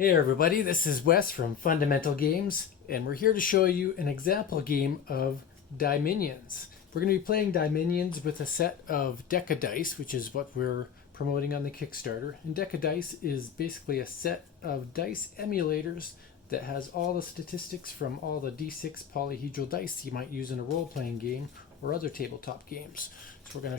Hey everybody, this is Wes from Fundamental Games, and we're here to show you an example game of DieMinions. We're going to be playing DieMinions with a set of deck of dice, which is what we're promoting on the Kickstarter. And deck of dice is basically a set of dice emulators that has all the statistics from all the D6 polyhedral dice you might use in a role-playing game or other tabletop games. So we're going to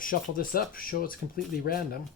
shuffle this up, show it's completely random.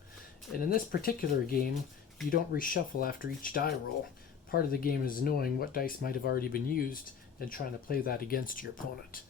And in this particular game, you don't reshuffle after each die roll. Part of the game is knowing what dice might have already been used and trying to play that against your opponent.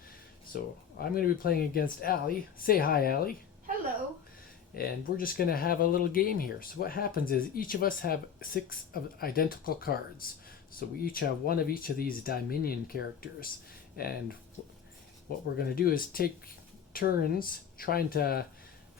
So I'm going to be playing against Allie. Say hi, Allie. Hello. And we're just going to have a little game here. So what happens is each of us have 6 of identical cards. So we each have one of each of these DieMinion characters. And what we're going to do is take turns trying to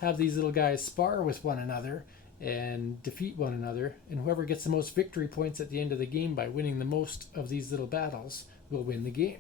have these little guys spar with one another and defeat one another, and whoever gets the most victory points at the end of the game by winning the most of these little battles will win the game.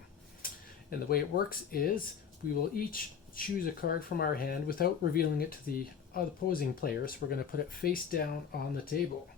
And the way it works is we will each choose a card from our hand without revealing it to the opposing player, so we're going to put it face down on the table.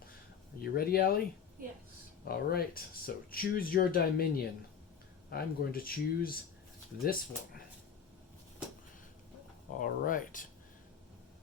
Are you ready, Allie? Yes. Alright, so choose your DieMinion. I'm going to choose this one. Alright,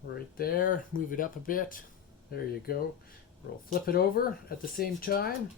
right there, move it up a bit. There you go. We'll flip it over at the same time.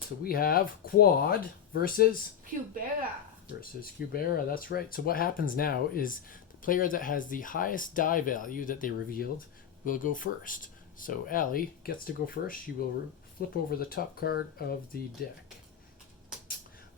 So we have Quad versus Cubera. Cubera. That's right. So what happens now is the player that has the highest die value that they revealed will go first. So Allie gets to go first. She will flip over the top card of the deck.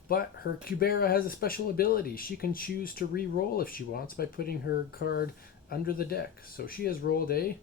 But her Cubera has a special ability. She can choose to re-roll if she wants by putting her card under the deck. So she has rolled a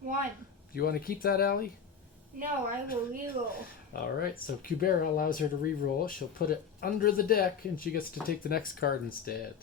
1. Do you want to keep that, Allie? No, I will reroll. Alright, so Cubera allows her to re-roll. She'll put it under the deck and she gets to take the next card instead.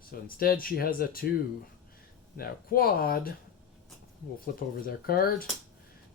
So instead she has a 2. Now Quad will flip over their card.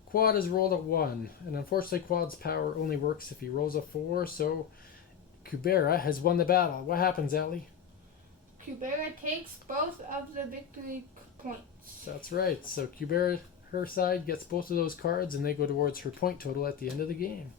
Quad has rolled a 1, and unfortunately Quad's power only works if he rolls a 4, so Cubera has won the battle. What happens, Allie? Cubera takes both of the victory points. That's right. So Cubera, her side, gets both of those cards and they go towards her point total at the end of the game.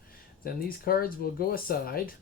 Then these cards will go aside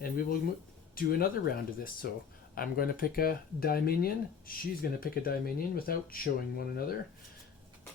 and we will do another round of this. So I'm going to pick a DieMinion. She's going to pick a DieMinion without showing one another.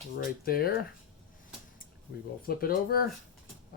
Right there. We will flip it over.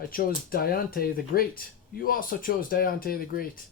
I chose Diante the Great. You also chose Diante the Great.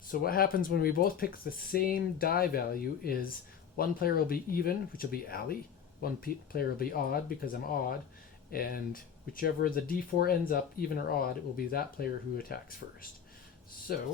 So what happens when we both pick the same die value is one player will be even, which will be Allie. One player will be odd because I'm odd. And whichever the D4 ends up, even or odd, it will be that player who attacks first. So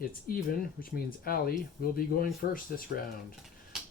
it's even, which means Allie will be going first this round.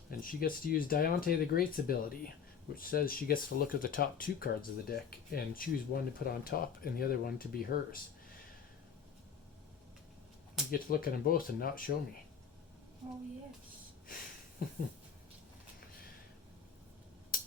And she gets to use Diante the Great's ability, which says she gets to look at the top 2 cards of the deck and choose one to put on top and the other one to be hers. You get to look at them both and not show me. Oh, yes.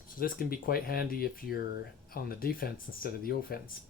So this can be quite handy if you're on the defense instead of the offense.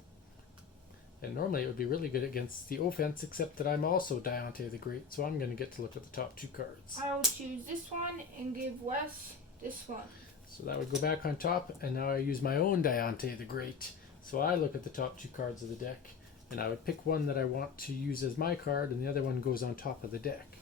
And normally it would be really good against the offense, except that I'm also Diante the Great, so I'm going to get to look at the top 2 cards. I will choose this one and give Wes this one. So that would go back on top, and now I use my own Diante the Great. So I look at the top 2 cards of the deck, and I would pick one that I want to use as my card, and the other one goes on top of the deck.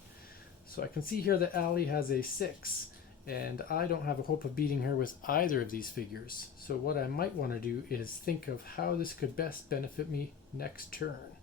So I can see here that Allie has a 6, and I don't have a hope of beating her with either of these figures. So what I might want to do is think of how this could best benefit me next turn.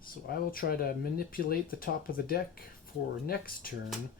So I will try to manipulate the top of the deck for next turn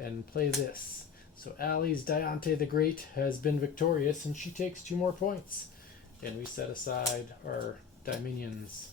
and play this. So Allie's Diante the Great has been victorious, and she takes 2 more points. And we set aside our DieMinions.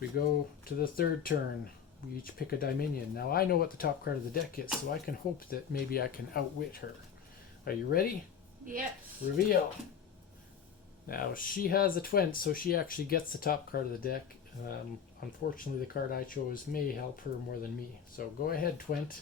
We go to the 3rd turn. We each pick a DieMinion. Now I know what the top card of the deck is, so I can hope that maybe I can outwit her. Are you ready? Yes. Reveal. Now she has a twin, so she actually gets the top card of the deck. Unfortunately, the card I chose may help her more than me. So go ahead, Twent.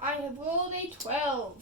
I have rolled a 12.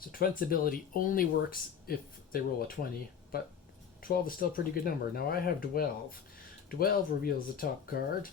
So Twent's ability only works if they roll a 20, but 12 is still a pretty good number. Now I have Dwelve. Dwelve reveals the top card,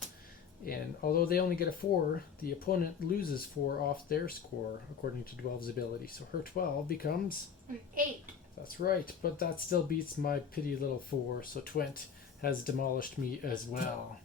and although they only get a 4, the opponent loses 4 off their score according to Dwelve's ability. So her 12 becomes An 8. That's right, but that still beats my pity little 4, so Twent has demolished me as well.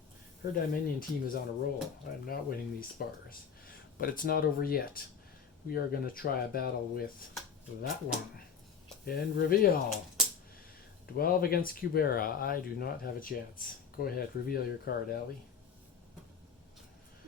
Her DieMinion team is on a roll. I'm not winning these spars. But it's not over yet. We are going to try a battle with that one. And reveal. 12 against Cubera. I do not have a chance. Go ahead, reveal your card, Allie.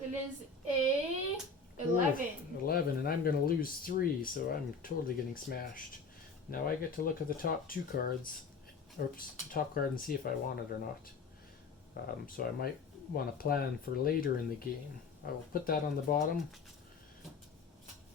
It is a 11. Ooh, 11, and I'm going to lose 3, so I'm totally getting smashed. Now I get to look at the top 2 cards, oops, top card, and see if I want it or not. So I might want to plan for later in the game. I will put that on the bottom,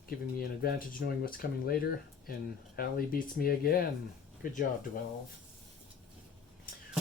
giving me an advantage knowing what's coming later, and Allie beats me again. Good job, 12.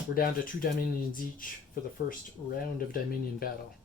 We're down to 2 DieMinions each for the first round of DieMinion battle.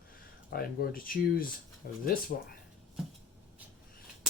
I am going to choose this one.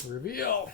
Reveal.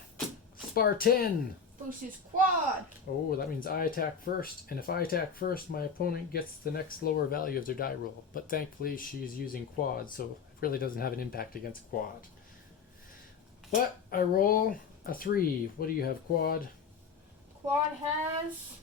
Spartan. Versus quad. Oh, that means I attack first, and if I attack first, my opponent gets the next lower value of their die roll. But thankfully, she's using quad, so it really doesn't have an impact against quad. But I roll a 3. What do you have, quad? Quad has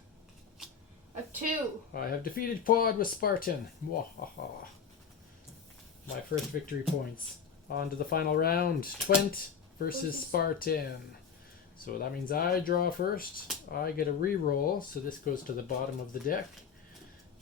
a 2. I have defeated quad with Spartan. Mwahaha. My first victory points. On to the final round. Twent versus Spartan. So that means I draw first. I get a re-roll, so this goes to the bottom of the deck.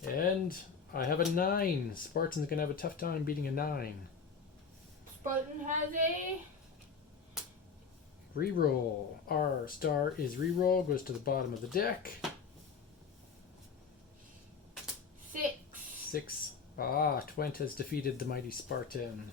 And I have a 9. Spartan's going to have a tough time beating a 9. Spartan has a re-roll. R star is re-roll, goes to the bottom of the deck. 6. 6. Ah, Twent has defeated the mighty Spartan.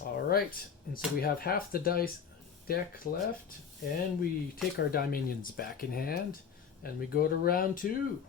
Alright, and so we have half the dice deck left, and we take our DieMinions back in hand, and we go to round 2.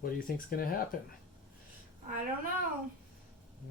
What do you think's going to happen? I don't know.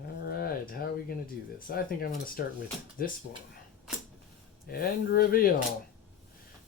Alright, how are we going to do this? I think I'm going to start with this one. And reveal.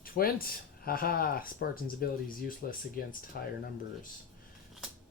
Twent. Haha, Spartan's ability is useless against higher numbers.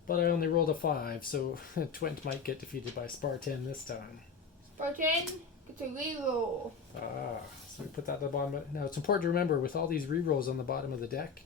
But I only rolled a 5, so Twent might get defeated by Spartan this time. Spartan gets a reroll. Ah, so we put that at the bottom. Now it's important to remember, with all these rerolls on the bottom of the deck,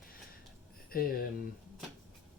the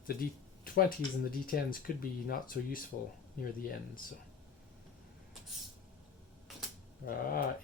D20s and the D10s could be not so useful near the end. So,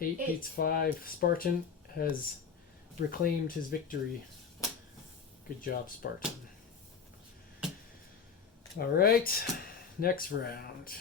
8 beats 5. Spartan has reclaimed his victory. Good job, Spartan. All right, next round.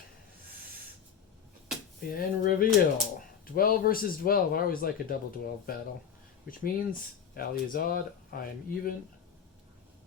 And reveal. 12 versus 12. I always like a double 12 battle, which means Allie is odd, I am even.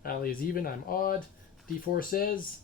Allie is even, I'm odd. D4 says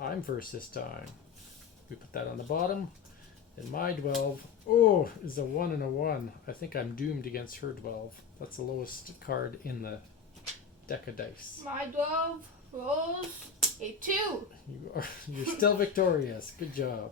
I'm first this time. We put that on the bottom. And my 12, oh, is a 1 and a 1. I think I'm doomed against her 12. That's the lowest card in the deck of dice. My 12 rolls a 2. You're still victorious. Good job.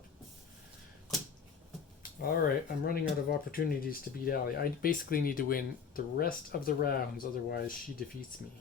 Alright, I'm running out of opportunities to beat Allie. I basically need to win the rest of the rounds, otherwise she defeats me.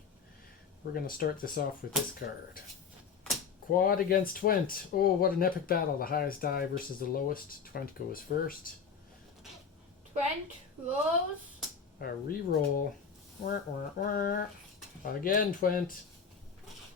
We're going to start this off with this card. Quad against Twent. Oh, what an epic battle. The highest die versus the lowest. Twent goes first. Twent rolls A re-roll. Again, Twent.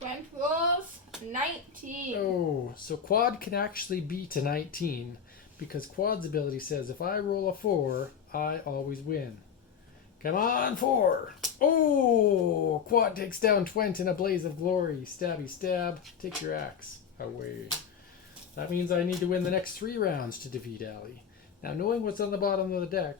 Twent rolls 19. Oh, so Quad can actually beat a 19, because Quad's ability says if I roll a 4, I always win. Come on, 4. Oh, Quad takes down Twent in a blaze of glory. Stabby stab. Take your axe away. That means I need to win the next 3 rounds to defeat Allie. Now, knowing what's on the bottom of the deck,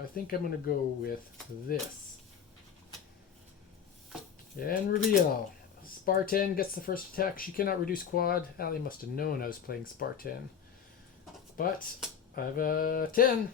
I think I'm going to go with this. And reveal. Spartan gets the first attack. She cannot reduce Quad. Allie must have known I was playing Spartan. But I have a 10.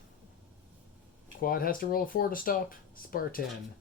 Quad has to roll a 4 to stop Spartan.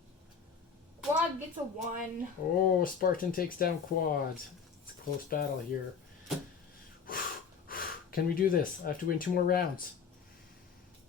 Quad gets a 1. Oh, Spartan takes down Quad. It's a close battle here. Can we do this? I have to win 2 more rounds.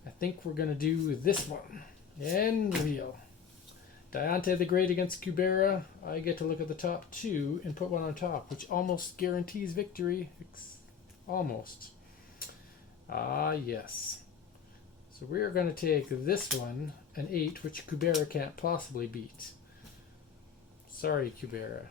I think we're going to do this one. And reveal. Diante the Great against Cubera. I get to look at the top 2 and put one on top, which almost guarantees victory. Almost. Ah, yes. So we're going to take this one, an 8, which Cubera can't possibly beat. Sorry, Cubera.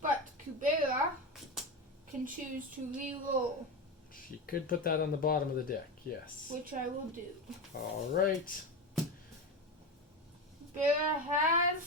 But Cubera can choose to re-roll, She could put that on the bottom of the deck, yes. which I will do. All right. Cubera has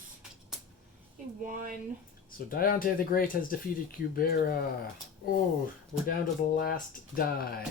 a 1. So Diante the Great has defeated Cubera. Oh, we're down to the last die.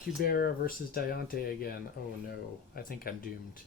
Cubera versus Diante again. Oh no, I think I'm doomed.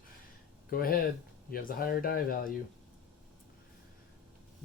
Go ahead. You have the higher die value.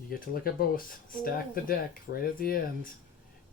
You get to look at both. Stack the deck right at the end.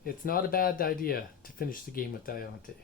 It's not a bad idea to finish the game with Diante.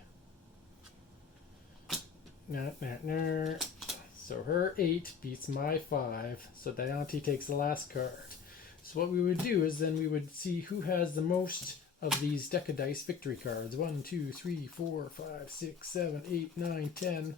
So her 8 beats my 5. So Diante takes the last card. So what we would do is then we would see who has the most of these deck of dice victory cards. 1, 2, 3, 4, 5, 6, 7, 8, 9, 10.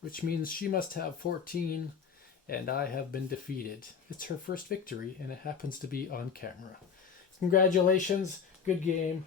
Which means she must have 14. And I have been defeated. It's her first victory, and it happens to be on camera. Congratulations. Good game.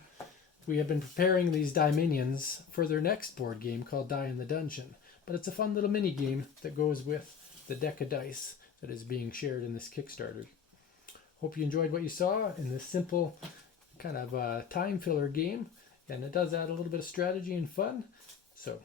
We have been preparing these DieMinions for their next board game called Die in the Dungeon. But it's a fun little mini game that goes with the deck of dice that is being shared in this Kickstarter. Hope you enjoyed what you saw in this simple kind of time filler game. And it does add a little bit of strategy and fun. So